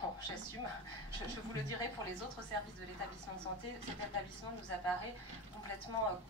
bon, j'assume, je vous le dirai pour les autres services de l'établissement de santé, cet établissement nous apparaît complètement,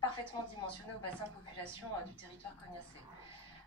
parfaitement dimensionné au bassin de population du territoire cognaçais.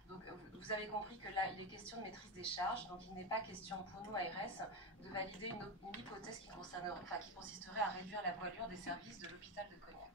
Donc vous avez compris que là, il est question de maîtrise des charges, donc il n'est pas question pour nous, ARS, de valider une hypothèse qui consisterait à réduire la voilure des services de l'hôpital de Cognac.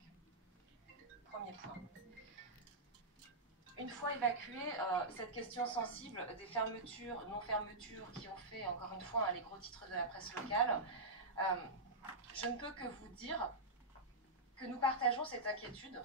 Premier point. Une fois évacuée cette question sensible des fermetures, non-fermetures qui ont fait, encore une fois, les gros titres de la presse locale, je ne peux que vous dire que nous partageons cette inquiétude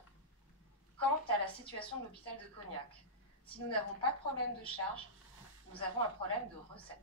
quant à la situation de l'hôpital de Cognac. Si nous n'avons pas de problème de charge, nous avons un problème de recettes.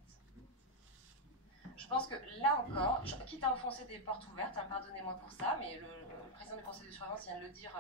Je pense que là encore, quitte à enfoncer des portes ouvertes, pardonnez-moi pour ça, mais le président du conseil de surveillance vient de le dire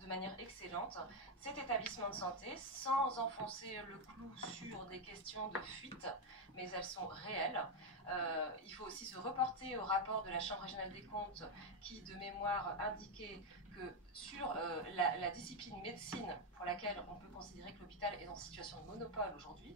de manière excellente, cet établissement de santé, sans enfoncer le clou sur des questions de fuite, mais elles sont réelles. Il faut aussi se reporter au rapport de la Chambre régionale des comptes qui, de mémoire, indiquait que sur la discipline médecine, pour laquelle on peut considérer que l'hôpital est en situation de monopole aujourd'hui,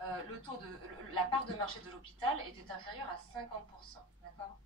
la part de marché de l'hôpital était inférieure à 50%. D'accord ?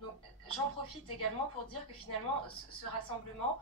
Donc, j'en profite également pour dire que finalement, ce rassemblement,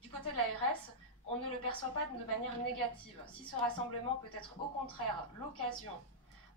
du côté de l'ARS, on ne le perçoit pas de manière négative. Si ce rassemblement peut être au contraire l'occasion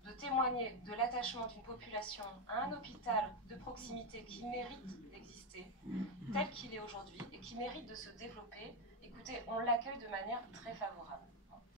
de témoigner de l'attachement d'une population à un hôpital de proximité qui mérite d'exister tel qu'il est aujourd'hui et qui mérite de se développer, écoutez, on l'accueille de manière très favorable.